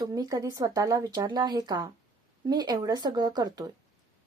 तुम्ही कधी स्वतःला विचारलं आहे का, मी एवढं सगळं करतोय,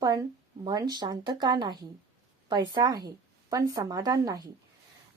पण मन शांत का नाही? पैसा आहे, पण समाधान नाही.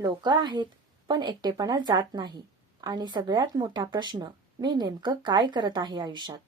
लोक आहेत, पण एकटेपणा जात नाही. आणि सगळ्यात मोठा प्रश्न, मी नेमकं काय करत आहे आयुष्यात?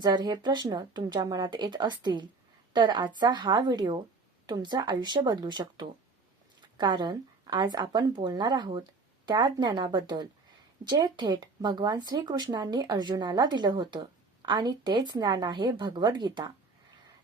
जर हे प्रश्न तुमच्या मनात येत असतील, तर आजचा हा व्हिडिओ तुमचं आयुष्य बदलू शकतो. कारण आज आपण बोलणार आहोत त्या ज्ञानाबद्दल, जे थेट भगवान श्रीकृष्णांनी अर्जुनाला दिलं होतं. आणि तेच ज्ञान आहे भगवद्गीता.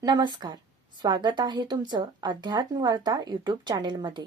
नमस्कार, स्वागत आहे तुमचं अध्यात्म वार्ता यूट्यूब चॅनेलमध्ये.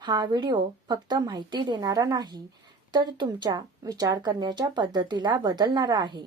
हा व्हिडिओ फक्त माहिती देणारा नाही, तर तुमच्या विचार करण्याच्या पद्धतीला बदलणारा आहे.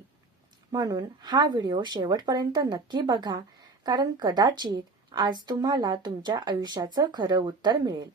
म्हणून हा व्हिडिओ शेवटपर्यंत नक्की बघा, कारण कदाचित आज तुम्हाला तुमच्या आयुष्याचं खरं उत्तर मिळेल.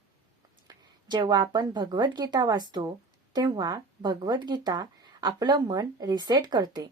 जेव्हा आपण भगवद्गीता वाचतो, तेव्हा भगवद्गीता आपलं मन रिसेट करते.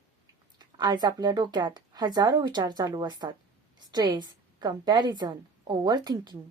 आज आपल्या डोक्यात हजारो विचार चालू असतात. Stress, comparison, over thinking.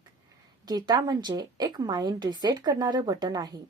Gita म्हणजे एक माइंड रिसेट करणारं बटन आहे.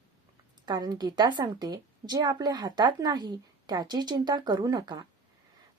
कारण गीता सांगते, जे आपल्या हातात नाही त्याची चिंता करू नका.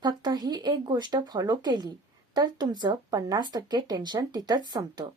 फक्त ही एक गोष्ट फॉलो केली तर तुमचं 50% टेन्शन तिथंच संपतं.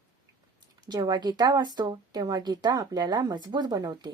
जेव्हा गीता वाचतो, तेव्हा गीता आपल्याला मजबूत बनवते.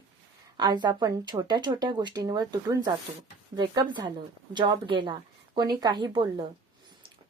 आज आपण छोट्या छोट्या गोष्टींवर तुटून जातो. ब्रेकअप झालं, जॉब गेला, कोणी काही बोललं,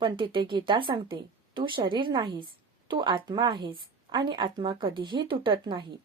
पण तिथे गीता सांगते, तू शरीर नाहीस, तू आत्मा आहेस आणि आत्मा कधीही तुटत नाही.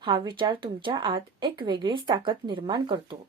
हा विचार तुमच्या आत एक वेगळीच ताकद निर्माण करतो.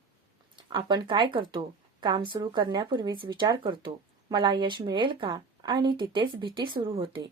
आपण काय करतो? काम सुरू करण्यापूर्वीच विचार करतो, मला यश मिळेल का? आणि तिथेच भीती सुरू होते.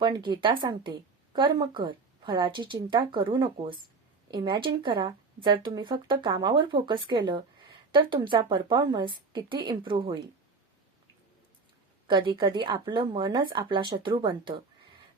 पण गीता सांगते, कर्म कर, फळाची चिंता करू नकोस. इमॅजिन करा, जर तुम्ही फक्त कामावर फोकस केलं तर तुमचा परफॉर्मन्स किती इम्प्रूव्ह होईल. कधी कधी आपलं मनच आपला शत्रू बनतं.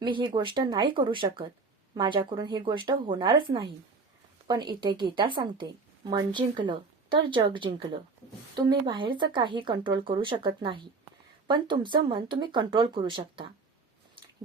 मी ही गोष्ट नाही करू शकत, माझ्याकडून ही गोष्ट होणारच नाही. पण इथे गीता सांगते, मन जिंकलं तर जग जिंकलं. तुम्ही बाहेरचं काही कंट्रोल करू शकत नाही, पण तुमचं मन तुम्ही कंट्रोल करू शकता.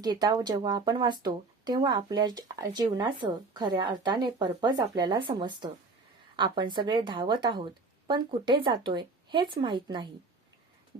गीता जेव्हा आपण वाचतो, तेव्हा आपल्या जीवनाचं खऱ्या अर्थाने पर्पज आपल्याला समजतं. आपण सगळे धावत आहोत, पण कुठे जातोय हेच माहीत नाही.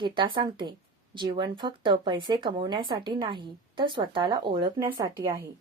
गीता सांगते, जीवन फक्त पैसे कमवण्यासाठी नाही, तर स्वतःला ओळखण्यासाठी आहे.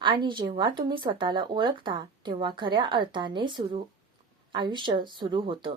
आणि जेव्हा तुम्ही स्वतःला ओळखता, तेव्हा खऱ्या अर्थाने आयुष्य सुरू होतं.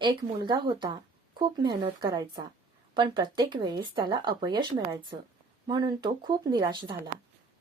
एक मुलगा होता, खूप मेहनत करायचा, पण प्रत्येक वेळेस त्याला अपयश मिळायचं. म्हणून तो खूप निराश झाला.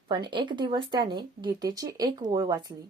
पण एक दिवस त्याने गीतेची एक ओळ वाचली,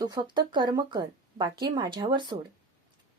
तू फक्त कर्म कर, बाकी माझ्यावर सोड.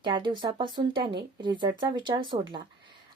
त्या दिवसापासून त्याने रिझल्टचा विचार सोडला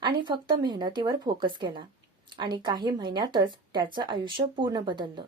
आणि फक्त मेहनतीवर फोकस केला. आणि काही महिन्यातच त्याचं आयुष्य पूर्ण बदललं.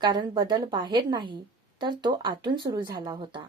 कारण बदल बाहेर नाही, तर तो आतून सुरू झाला होता.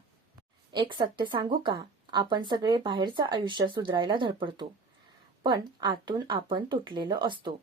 एक सत्य सांगू का, आपण सगळे बाहेरचं आयुष्य सुधारायला धडपडतो, पण आतून आपण तुटलेलो असतो.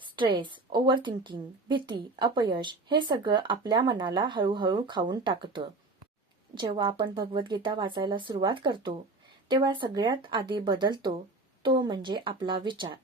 स्ट्रेस, ओव्हर थिंकिंग, भीती, अपयश हे सगळं आपल्या मनाला हळूहळू खाऊन टाकतं. जेव्हा आपण भगवद्गीता वाचायला सुरुवात करतो, तेव्हा सगळ्यात आधी बदलतो तो म्हणजे आपला विचार.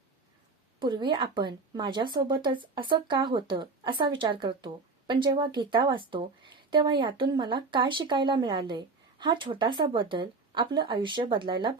पूर्वी आपण माझ्यासोबतच असं का होतं असा विचार करतो, पण जेव्हा गीता वाचतो, तेव्हा यातून मला काय शिकायला मिळालंय, हा छोटासा बदल आपलं आयुष्य बदलायला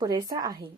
पुरेसा आहे.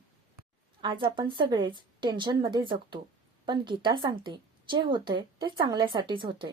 आज आपण सगळेच टेन्शनमध्ये जगतो, पण गीता सांगते, जे होतंय ते चांगल्यासाठीच होतंय.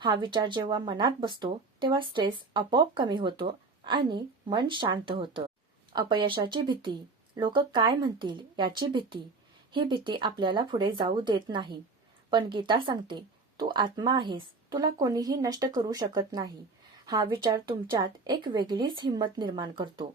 हा विचार जेव्हा मनात बसतो, तेव्हा स्ट्रेस आपोआप कमी होतो आणि मन शांत होतं. अपयशाची भीती, लोक काय म्हणतील याची भीती, ही भीती आपल्याला पुढे जाऊ देत नाही. पण गीता सांगते, तू आत्मा आहेस, तुला कोणीही नष्ट करू शकत नाही. हा विचार तुमच्यात एक वेगळीच हिंमत निर्माण करतो.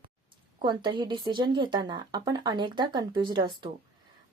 कोणतंही डिसिजन घेताना आपण अनेकदा कन्फ्युज्ड असतो,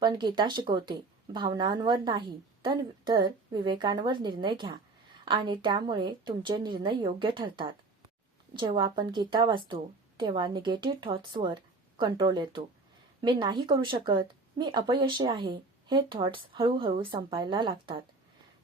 पण गीता शिकवते, भावनांवर नाही तर विवेकांवर निर्णय घ्या आणि त्यामुळे तुमचे निर्णय योग्य ठरतात. जेव्हा आपण गीता वाचतो, तेव्हा निगेटिव्ह थॉट्सवर कंट्रोल येतो. मी नाही करू शकत, मी अपयशी आहे, हे थॉट्स हळूहळू संपायला लागतात.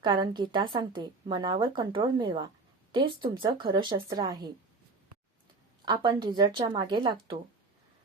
कारण गीता सांगते, मनावर कंट्रोल मिळवा, तेच तुमचं खरं शस्त्र आहे. आपण रिझल्टच्या मागे लागतो,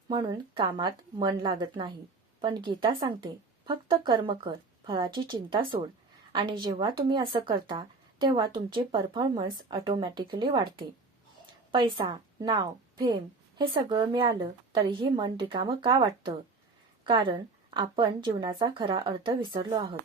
म्हणून कामात मन लागत नाही. पण गीता सांगते, फक्त कर्म कर, फळाची चिंता सोड. आणि जेव्हा तुम्ही असं करता, तेव्हा तुमचे परफॉर्मन्स ऑटोमॅटिकली वाढते. पैसा, नाव, फेम हे सगळं मिळालं तरीही मन रिकामं का वाटतं? कारण आपण जीवनाचा खरा अर्थ विसरलो आहोत.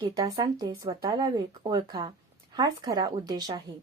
गीता सांगते, स्वतःला ओळखा, हाच खरा उद्देश आहे.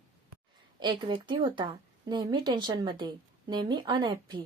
एक व्यक्ती होता, नेहमी टेन्शनमध्ये, नेहमी अनहॅप्पी.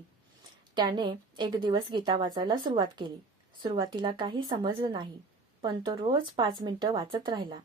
त्याने एक दिवस गीता वाचायला सुरुवात केली. सुरुवातीला काही समजलं नाही, पण तो रोज 5 मिनिटं वाचत राहिला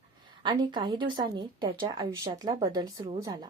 आणि काही दिवसांनी त्याच्या आयुष्यातला बदल सुरू झाला.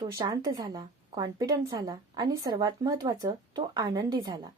तो शांत झाला, कॉन्फिडंट झाला आणि सर्वात महत्त्वाचं, तो आनंदी झाला.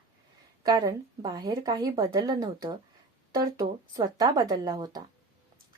कारण बाहेर काही बदललं नव्हतं, तर तो स्वतः बदलला होता.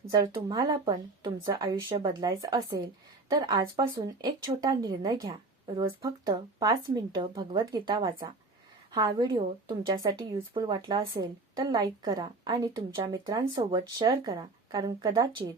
जर तुम्हाला पण तुमचं आयुष्य बदलायचं असेल तर आजपासून एक छोटा निर्णय घ्या. रोज फक्त 5 मिनिटं भगवद्गीता वाचा. हा व्हिडिओ तुमच्यासाठी युजफुल वाटला असेल तर लाईक करा आणि तुमच्या मित्रांसोबत शेअर करा, कारण कदाचित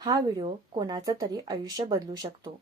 हा व्हिडिओ कोणाचं तरी आयुष्य बदलू शकतो.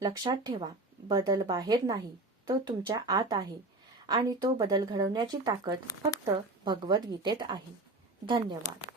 लक्षात ठेवा, बदल बाहेर नाही, तो तुमच्या आत आहे आणि तो बदल घडवण्याची ताकद फक्त भगवद्गीतेत आहे. धन्यवाद.